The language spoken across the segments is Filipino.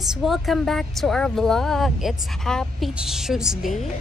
guys! Welcome back to our vlog. It's Happy Tuesday.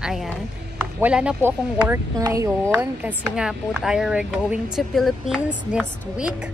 Ayan. Wala na po akong work ngayon kasi nga po tayo we're going to Philippines next week.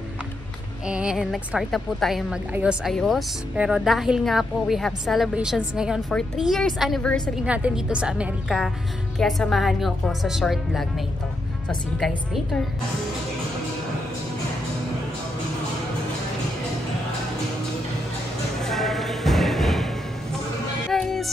And nag-start na po tayo mag-ayos-ayos. Pero dahil nga po we have celebrations ngayon for 3 years anniversary natin dito sa Amerika. Kaya samahan niyo ako sa short vlog na ito. So see you guys later!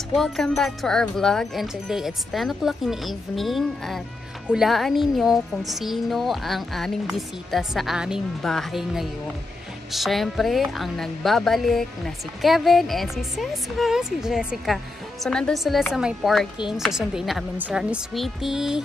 Welcome back to our vlog, and today it's 10 o'clock in the evening at hulaan ninyo kung sino ang aming bisita sa aming bahay ngayon. Syempre, ang nagbabalik na si Kevin and si Cesar, si Jessica. So nandun sila sa may parking, susunduin namin sila ni Sweetie,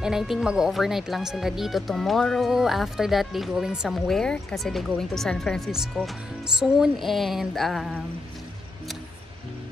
and I think mag-overnight lang sila dito tomorrow. After that, they going somewhere kasi they going to San Francisco soon, and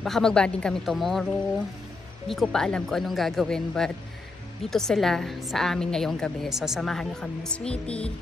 baka mag-banding kami tomorrow. Di ko pa alam kung anong gagawin, but dito sila sa amin ngayong gabi. So samahan nyo kami ni Sweetie.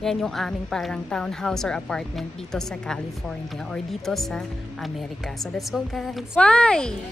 Yan yung aming parang townhouse or apartment dito sa California or dito sa Amerika. So let's go, guys. Why?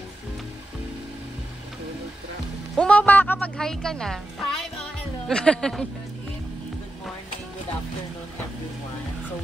Bumaba ka, mag-hi ka na. Hi, hello. Good morning, good afternoon, everyone. So,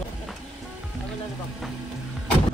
wala na ba?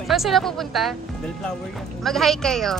Saan sila pupunta? Bellflower yan. Mag-hi kayo.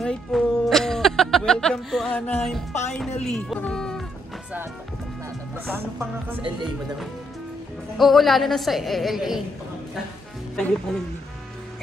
Hi po! Welcome to Anaheim, finally! Paano pa nga kami? Sa LA, madami. Oo, lalo na sa LA. Pwede pa rin.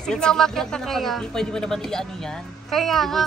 Sige na, umakyat na kaya. Pwede mo naman i-ano yan. Kaya nga.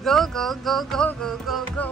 Go, go, go, go, go, go, go.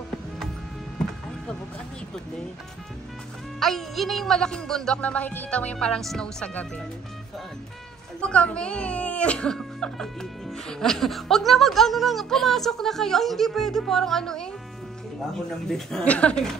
Ay, kabog. Ano ito, te? Ay, yun na yung malaking bundok na makikita mo yung parang snow sa gabi. Saan? Po kami. Wag na ano lang, pumasok na kayo. Ay, hindi pwede, parang ano eh. Ako nang bigla.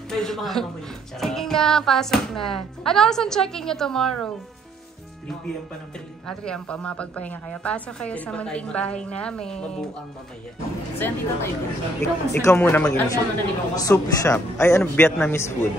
Medyo makakamoy. Sige na, pasok na. Ano oras ang check-in nyo tomorrow? 3 PM pa naman. 3 AM pa, mapagpahinga kayo. Pasok kayo sa munting bahay namin. Mabuang mamaya. So, yan dito tayo. Ikaw muna mag-inisip. Soup shop. Ay, ano, Vietnamese food.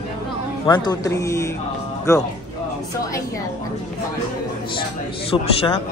1, 2, 3, go! So, ayan. Soup shop?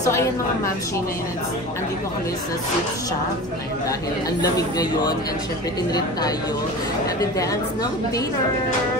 So, ayan mga mamshi ngayon. Andito kami sa soup shop. Dahil ang lamig ngayon. And syempre, tinrit tayo. At the dance ng dinner.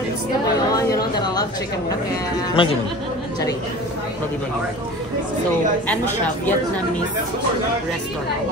It's the one, you know, that I love chicken nuggets. Magin. Charing. Magi-magi. So, ano siya? Vietnamese restaurant.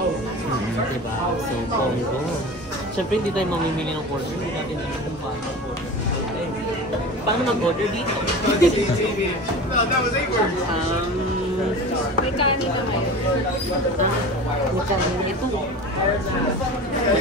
Diba? So, Congo. Syempre, hindi tayo mamimili ng order. Hindi natin alam kung paano mag-order. Paano mag-order dito? May kanin na ngayon. May kanin ito.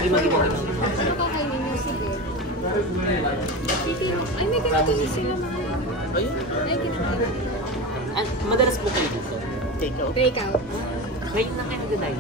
Magi-magi. Ano kakainin nyo? Sige. Ay, may ganito na sila mga. Ayun. Ay, ganito. Madalas po kayo dito? Take out. Take out. Ngayon na kayo nag-dine?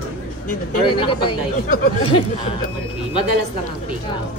Or nakapag-dine? Okay. Madalas lang ang take out.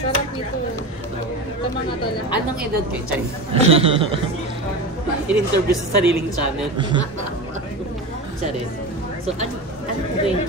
Sarap nito. Ito mga to lang. Anong edad kayo? Charing. In-interview sa sariling channel. Charing. So, ano drink?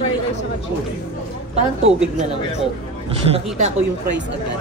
Fried rice sa chicken. Parang tubig na lang po. Nakita ko yung price agad.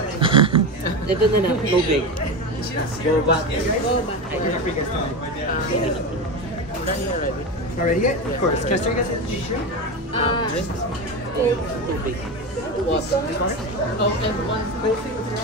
Ito na lang, tubig. Boba. Boba. Already yet? Of course. Can I start guys? Tubig. Oh, and one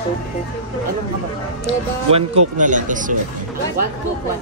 Coke. Anong naman? Boba. 1 Coke na lang, tas soup. One Coke, one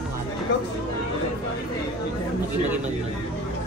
Magi-magi.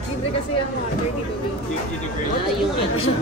Libre kasi yung water dito. Yung ano siya.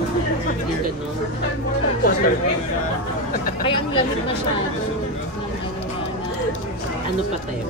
Yung gano'n. Kaya ang lamig masyado. Ano pa tayo?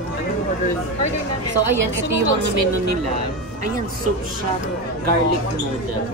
Order na. So ayan, ito yung mga menu nila. Ayan, soup shop, garlic noodles.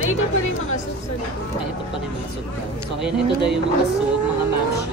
Ay, ito pa rin mga soups. Ito pa rin mga soup daw. So ayan, ito daw yung mga soup, mga mamshi.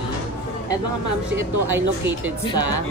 At mga mamshi, ito ay located sa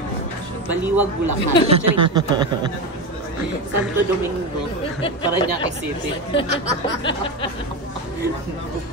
Baliwag, Bulacan. Santo Domingo, Parañaque City.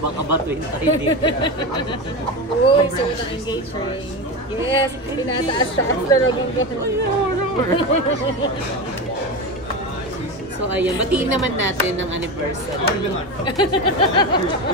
Baka batuin tayo dito. Uy, so na-engage rin. Yes, pinataas-taas talagang So ayan, batiin naman natin ng anniversary.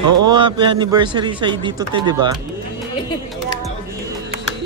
Oo, happy anniversary sa'yo dito, te, di ba?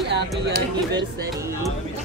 Happy anniversary.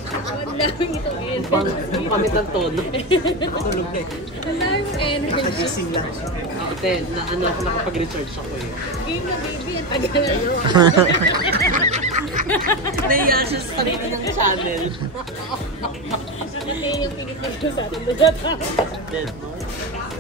Ang daming itong energy. Pangit ang tono. Tulog na eh. Ang daming energy. Nagising lang. Ate, nakapag-research ako eh. Game na baby, at tagal ano. Naiya siya sa sarili ng channel. Nakatay yung pinipin ko sa atin. Dagata. Then,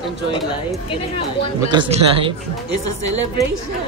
enjoy life. Can I have one Because life. It's a celebration.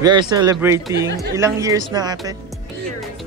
We are celebrating. Ilang years na ate?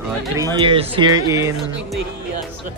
3 years here in... Naiya siya.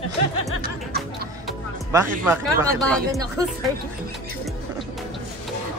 Bakit? Kakabagan ako, sir.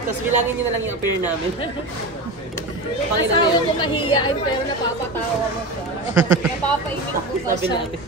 Tapos bilangin niyo na lang yung appear namin. Panginoon Asawa yun. ko mahiyain pero napapatawa mo siya. Napapaimik mo pa Sabi siya. natin.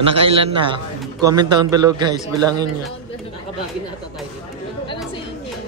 Nakailan na? Comment down below guys. Bilangin nyo. Nakabagin na ata tayo dito. Anong sa inyo?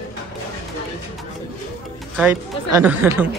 Kahit ano na lang.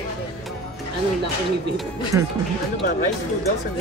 Ano na ako ni babe? Ano ba? Rice noodles and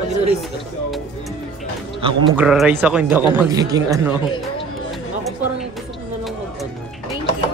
Mag-risk ka. Ako magra-rice ako. Hindi ako magiging ano. Ako parang gusto ko na lang mag-ano. Thank you.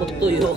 Magtuyo.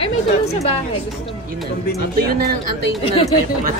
Ay, may tulo sa bahay. Gusto mo? Yun na. Ang tuyo na lang. Antayin ko na lang tayo pamat.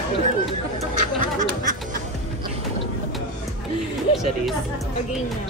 Charis. Again na.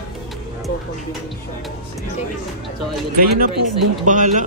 Sige. So, ayun. Kayo na po. Bahala.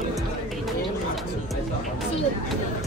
See you.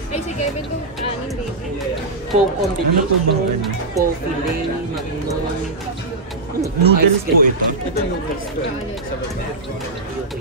Ay, si Kevin kung aning baby. Pork combination, pork filet, magnon. Noodles po ito.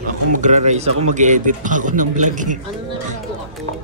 Ako magra-rice ako. Mag-edit pa ako ng vlog eh. Ano na lang po ako?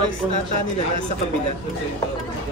Rice ata nila nasa kabila.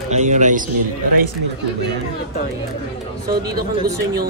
Ay, yung rice meal. Rice meal po ba yan? Ito yan. So dito kung gusto nyo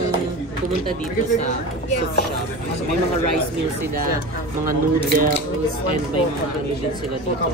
pumunta dito sa soup shop. So may mga rice meals sila, mga noodles, and may mga ano din sila dito.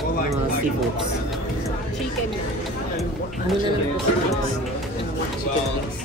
Mga seafoods. Chicken. Ano na lang po sila? Chicken wings.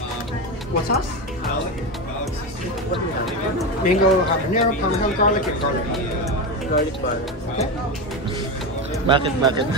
What sauce? Mango habanero, parmesan garlic, and garlic. Garlic butter. Okay. Bakit? Bakit?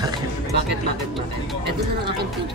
Ito na lang akong tip.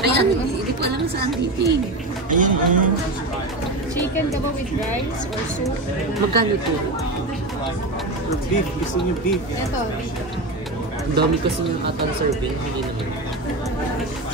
Ay, ano? Hindi ko alam saan titing. Ayan, Chicken ka ba with rice or soup? Magkano ito? beef. Gusto niyo beef. Ito. Ang dami kasi ng atang serving. Hindi naman.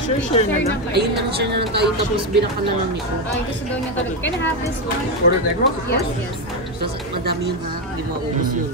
Sure na lang. Ayun lang, share na lang tayo. Tapos bilang ka na lang nito. Ay, gusto daw niya talaga. Can I have this one? Ordered egg rolls? Yes, yes. Tapos madami yun ha. Hindi maubos yun.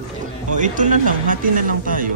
Oh, ito na lang. Hati na lang tayo.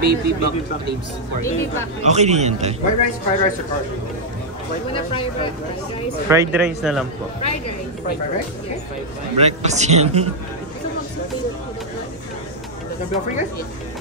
Baby back ribs. Baby back. Okay din yan tayo. White rice, fried rice, or curry? Muna fried rice. Fried rice na lang po. Fried rice. Fried rice? Yes. Breakfast yan. Ito mag-soup. No bill for you guys?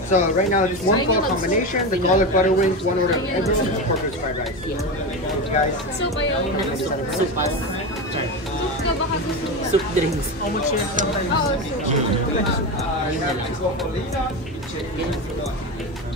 So right now, it's one for a combination, the garlic butter wings, one order of egg rolls, and pork ribs fried rice. Guys, So, kayo. Soupas. Soup ka baka gusto niya? Soup drinks. Oo, soup.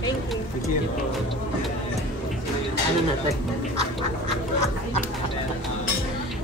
Thank you. Ano natin?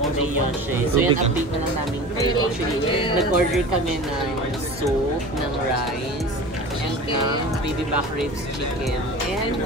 Ayun siya. So yan, update na lang namin kayo. Actually, nag-order kami ng soup, ng rice, and ng baby back ribs chicken, and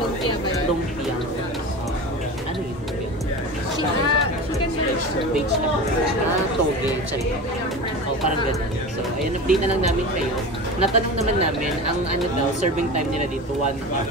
lumpia. Ano yun? Chicken rice. Beige na. Toge. Sorry. Oh, parang ganun. So, ayun, update na lang namin kayo. Natanong naman namin, ang ano daw, serving time nila dito, 1 hour.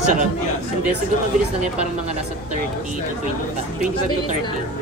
Sarap. Hindi, siguro mabilis lang yan, parang mga nasa 30 to 25 to 30.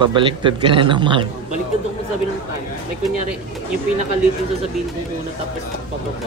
Pabaliktad ka na naman. Baliktad ako sabi ng time. May kunyari, yung pinaka-late yung sasabihin ko muna, tapos pababa.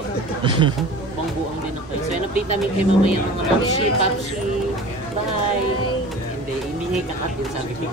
Pangbuang din ako. So, yan, update namin kayo mamaya mga mamshi, papshi. Bye! Hindi niya ikakat yun, sabi ko.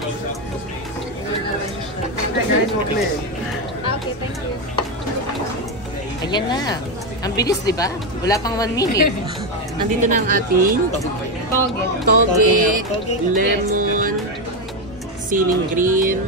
Okay, thank you. Ayan na. Ang bilis, di ba? Wala pang 1 minute. Andito na ang ating toge, lemon, siling green,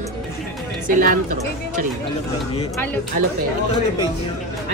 cilantro. Sorry, jalapeno. Ah,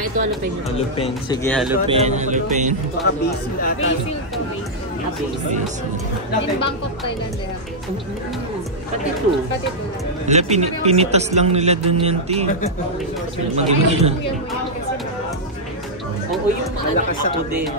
ito jalapeno. Halupen. Sige, halupen. Basil to basil. Ah, basis. In Bangkok, Thailand, they have this. Pati ito. Pati ito. Wala, pinitas lang nila dun yan, ti. Magiging Kuya mo yan kasi Oo, yung ano ako din.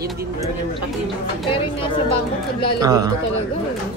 Yun din. Pati yung pero yung nasa Bangkok, naglalagay ito talaga.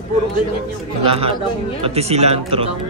puro ganyan yung Lahat. Pati cilantro.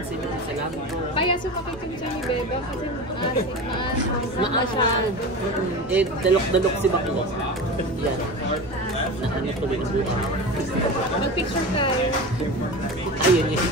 Kaya sumakit yung siya ni Beba kasi Maasan. Eh, dalok-dalok si Bakla. Yan. Nahanap tuloy ng buka. Mag-picture tayo. Ayun yun.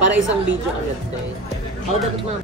Para isang video agad tayo. Ako dapat ma'am.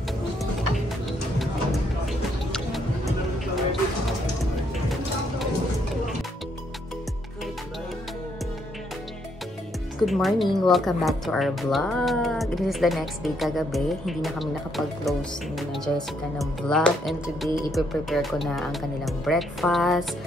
Good morning! Welcome back to our vlog. This is the next day kagabi. Hindi na kami nakapag-close ni Jessica ng vlog. And today, ipe-prepare ko na ang kanilang breakfast.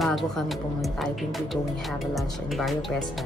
Bago kami pumunta, I think we're going to have a lunch in Barrio Presta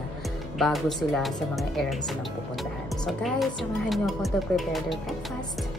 bago sila sa mga errands silang pupuntahan. So guys, samahan niyo ako to prepare their breakfast.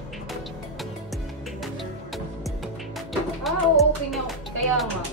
Oo, okay na. Kaya nga.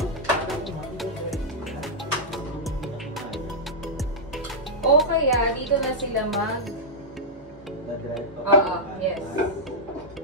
O kaya, dito na sila Na-drive pa. Oo, yes.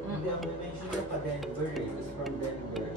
Hindi ako na-mention na pa Denver eh. Tapos from Denver,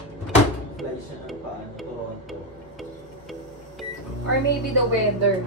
fly siya ng Toronto. Or maybe the weather.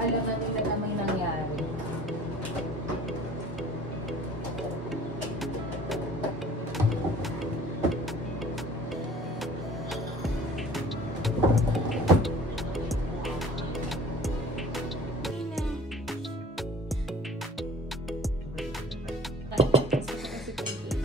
Alam na nila na may nangyari.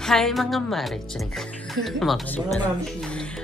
Hi mga mare.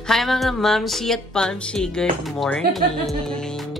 Hi mga mamshi at pamshi. Good morning.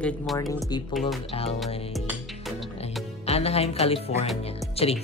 Good morning people of LA. Anaheim, California. Charing.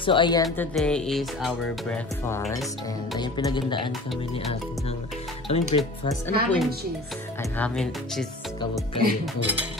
So ayan, today is our breakfast. And ayan, pinagandaan kami ni ate ng aming breakfast. Ano po yun? Cheese. Ay, ham and cheese. Kawag kayo.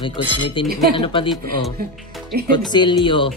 May ano pa dito, oh. Kutsilyo.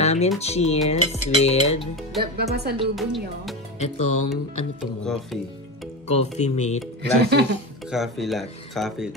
Ham and cheese with Babasalubong nyo. itong, ano to mo? Coffee. Coffee mate. Classic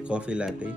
coffee latte.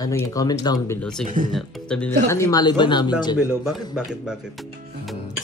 Ano yan? Comment down below. Sige nga. Sabi nila, ano yung malay ba namin down dyan? below. Bakit?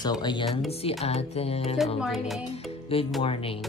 So, ayan si ate. Good morning. Good morning.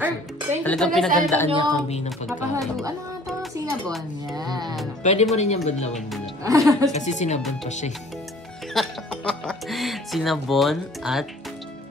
Talagang pinagandaan niya kami ng pagkain. Papahalo. Ano nga ito? Sinabon. Yan. Pwede mo rin yung badlawan muna. Kasi sinabon pa siya. Sinabon at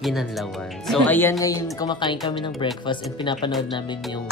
ginanlawan. So, ayan ngayon, kumakain kami ng breakfast and pinapanood namin yung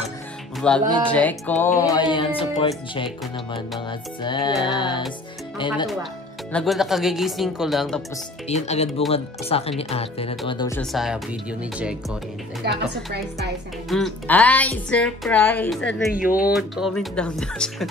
vlog ni Jeko. Yes. Ayan, support Jeko naman, mga sis. Ang katuwa. Nagulat, kagigising ko lang, tapos yun agad bungad sa akin ni ate. Natuwa daw siya sa video ni Jeko. Kaka-surprise tayo sa kanya. Ay, surprise! Ano yun? Comment down daw siya.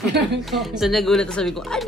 So, nagulat sabi ko, ano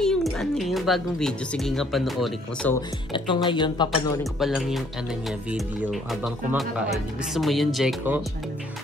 yung bagong video? Sige nga, panoorin ko. So, eto ngayon, papanoorin ko pa lang yung video habang kumakain. Gusto mo yun, Jeko?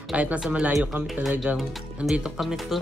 Kahit nasa malayo kami talagang, andito kami to.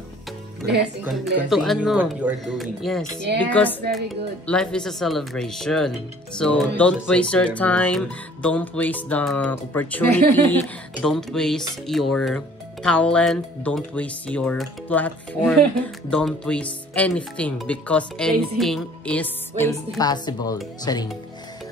Blessing to blessing. To ano? What you are doing. Yes, Yes, because very good. life is a celebration. So, don't waste your time. Don't waste the opportunity. Don't waste your talent. Don't waste your platform. Don't waste anything because anything is impossible. Saring.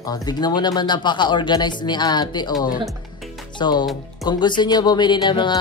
Oh, tignan mo naman, napaka-organized ni ate. Oh. So, kung gusto niyo bumili ng mga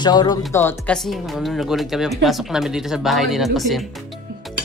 showroom to, kasi nagulat kami, pasok namin dito sa bahay nila kasi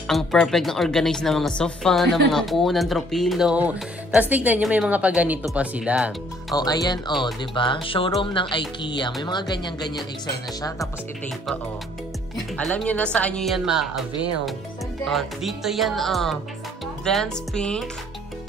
ang perfect na organized na mga sofa, na mga unang tropilo. Tapos tignan nyo, may mga paganito pa sila. Oh, ayan, oh, diba? Showroom ng IKEA. May mga ganyan-ganyan eksena siya, tapos i-tape pa, oh. Alam nyo na saan nyo yan ma-avail. Oh, dito yan, oh. Dance Pink.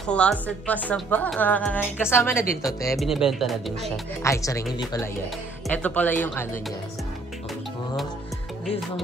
Closet pa sa bahay. Kasama na din to, te. Binibenta na din siya. Ay, saring, hindi pala yan. Ito pala yung ano niya. Oh, diba?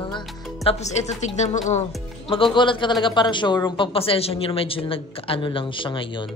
Tapos ito, tignan mo, oh. Magugulat ka talaga, parang showroom. Pagpasensya nyo, medyo nag-ano lang siya ngayon.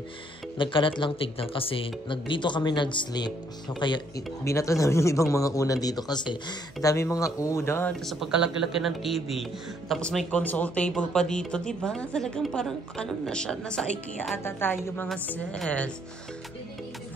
Nagkalat lang tignan kasi dito kami nag-sleep. So, kaya binato namin yung ibang mga unan dito kasi dami mga unan sa pagkalaki-laki ng TV. Tapos may console table pa dito, di ba? Talagang parang ano na siya, nasa IKEA ata tayo mga sis.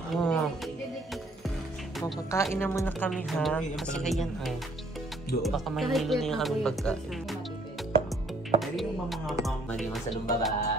Oh. Kakain na muna kami ha. Kasi ayan oh. Baka may nilo na yung aming pagkain. Pero yung mga Maliwan sa lumbaba.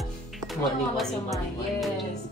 Morning. Yes.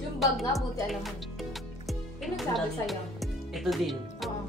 Yung bag nga, buti alam mo. Pinagsabi sa'yo. Ito din. Oo.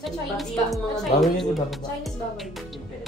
Sa Chinese Yung ba? mga bawal yan, iba. Chinese bawal. Yung pera.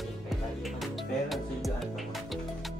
Pero silyoan pa mo.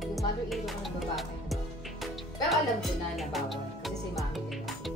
Yung mother-in-law ko nagbabakay na ba? Pero alam ko na bawal. Kasi si mami din kasi.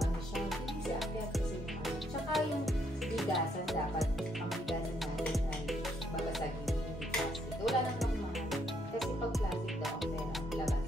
Ano siya, hindi siya akyat kasi yung ano. Tsaka yung bigasan dapat, ang bigasan natin ay babasagin yung plastic. Wala nang mahal. Kasi pag plastic daw ang pera, laban.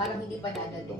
Parang hindi pa nadadin.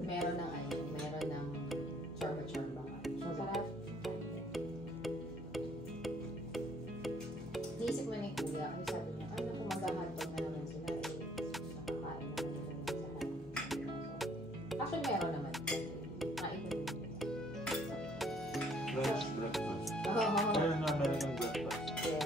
Meron ng ano, meron ng charma-charma. So, sarap. Niisip mo ni Kuya, ano sabi niya, ay naku, mag-hotdog na naman sila eh. Nakakain naman nila sa hotdog. So, actually, meron naman. Naipon din. Brunch breakfast. Oo. Meron na American breakfast. Yes.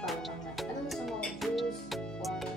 Para pang na. Ano gusto mo? Juice? Water?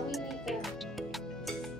Mamili ka.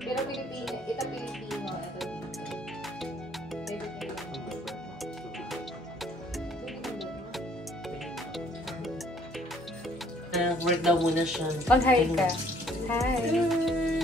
Pero Pilipino, ito Pilipino, ito dito. Everything lang. Work daw muna siya. Mag-hi ka. Hi.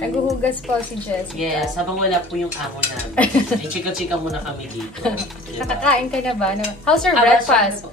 Naguhugas po si Jess. Yes, habang wala po yung amo namin. Ay, chika-chika muna kami dito. Diba? Nakakain ka na ba? How's your breakfast?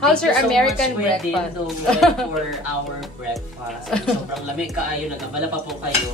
How's your American breakfast? So for our breakfast. Sobrang lamig kaayo, nagabala pa po kayo.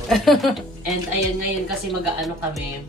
And ayan ngayon kasi mag-aano kami.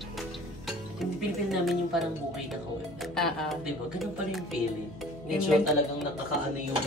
Pinipil namin yung parang buhay na OFW. Diba? Ganun pa rin yung feeling. Medyo talagang nakakaano yung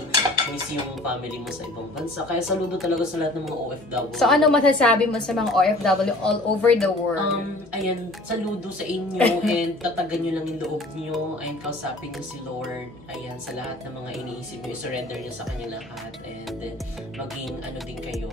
miss yung family mo sa ibang bansa. Kaya saludo talaga sa lahat ng mga OFW. So ano masasabi mo sa mga OFW all over the world? Ayan, saludo sa inyo and tatagan nyo lang yung loob nyo. Ayan, kausapin nyo si Lord. Ayan, sa lahat ng mga iniisip nyo, surrender nyo sa Kanya lahat. And then, maging ano din kayo,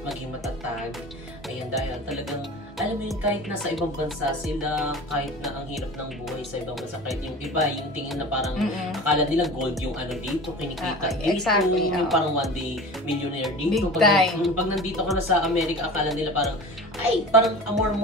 maging matatag. Ayan, dahil talagang, alam mo yun, kahit nasa ibang bansa sila, kahit na ang hirap ng buhay sa ibang bansa, kahit yung iba, yung tingin na parang akala nila gold yung ano dito, kinikita dito, exactly, yung parang one day millionaire dito. Big time. Pag nandito ka na sa Amerika, akala nila parang, ay, parang more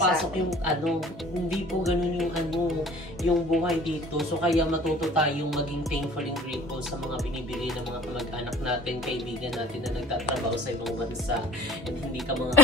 pasok yung ano, hindi po ganun yung ano, yung buhay dito. So kaya matuto tayong maging thankful and grateful sa mga binibigay ng mga kamag-anak natin, kaibigan natin na nagtatrabaho sa ibang bansa and hindi ka mga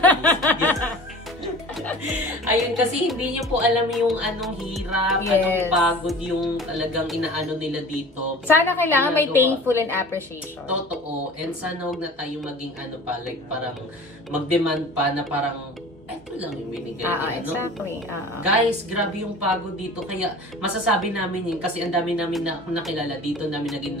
ayun, kasi hindi nyo po alam yung anong hirap, anong pagod yung talagang inaano nila dito. Sana kailangan may thankful and appreciation. Totoo. And sana huwag na tayong maging ano pa, like parang mag-demand pa na parang eto lang yung binigay niya, exactly. Guys, grabe yung pagod dito. Kaya masasabi namin yun kasi ang dami namin na nakilala dito, naging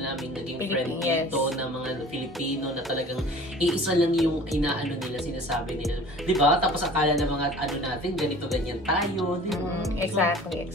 friend dito na mga Filipino na talagang iisa lang yung inaano nila, sinasabi nila. Diba? Tapos akala na mga ano natin, ganito ganyan tayo. Diba? Exactly.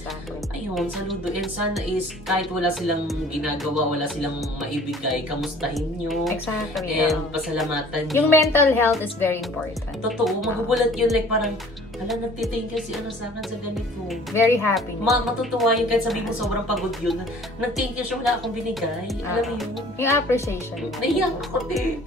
Ayun, saludo. And sana is kahit wala silang ginagawa, wala silang maibigay, kamustahin nyo. Exactly. And pasalamatan nyo. Yung mental health is very important. Totoo, magugulat yun, like parang, hala, nagtithank you si ano sa akin sa ganito. Very happy. Matutuwa yun kahit sabihin mo sobrang pagod yun. Nag-thank you siya, wala akong binigay. Alam mo yun? Yung appreciation. Naiyak ako, te.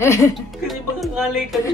Kasi magangalay ka na.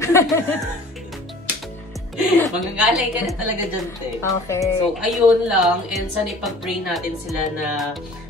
Magangalay ka na talaga dyan, te. Okay. So, ayun lang. And sana ipag-pray natin sila na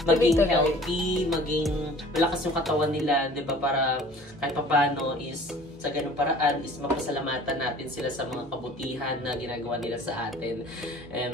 maging healthy, maging malakas yung katawan nila, di ba? Para kahit paano is sa ganung paraan is mapasalamatan natin sila sa mga kabutihan na ginagawa nila sa atin.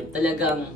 Talagang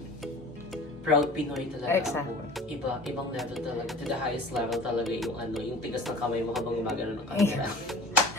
proud Pinoy talaga ako. Ibang level talaga. To the highest level talaga yung ano, yung tigas ng kamay mo habang gumagano ng camera.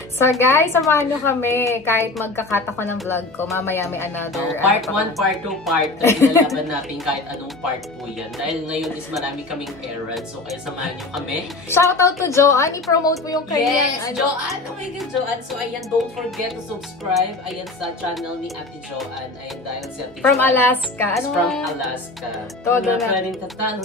So guys, samahan nyo kami kahit magkakat ako ng vlog ko. Mamaya may another part 1, part 2, part 3. Nalaban natin kahit anong part po yan. Dahil ngayon is marami kaming errands. So kaya samahan nyo kami. Shoutout to Joanne. I-promote mo yung kanyang Joanne. Oh my God, Joanne. So ayan, don't forget to subscribe. Ayan sa channel ni Ate Joanne. Ayan dahil si Ate From Joanne. Alaska. From Alaska. Todo na. Pa rin tatalo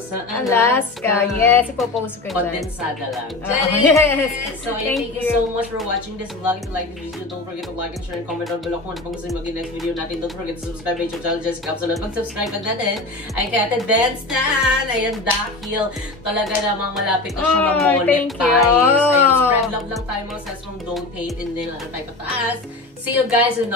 sa Alaska. Yes, ipopost ko dyan. Kondensada lang. Yes. So thank you so much for watching this vlog. If you like this video, don't forget to like and share and comment down below kung ano pang gusto nyo maging next video natin. Don't forget to subscribe to YouTube channel Jessica Absolute. Mag-subscribe ka na din. Ay kaya Ate Benstan. Ayan, dahil talaga namang malapit na siya ma-monetize. Ayan, spread love lang tayo mga says from don't hate and then ano tayo pataas. See you guys in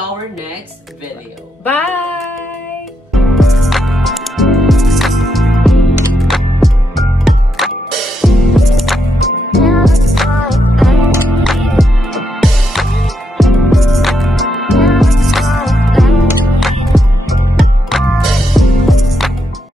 our next video. Bye!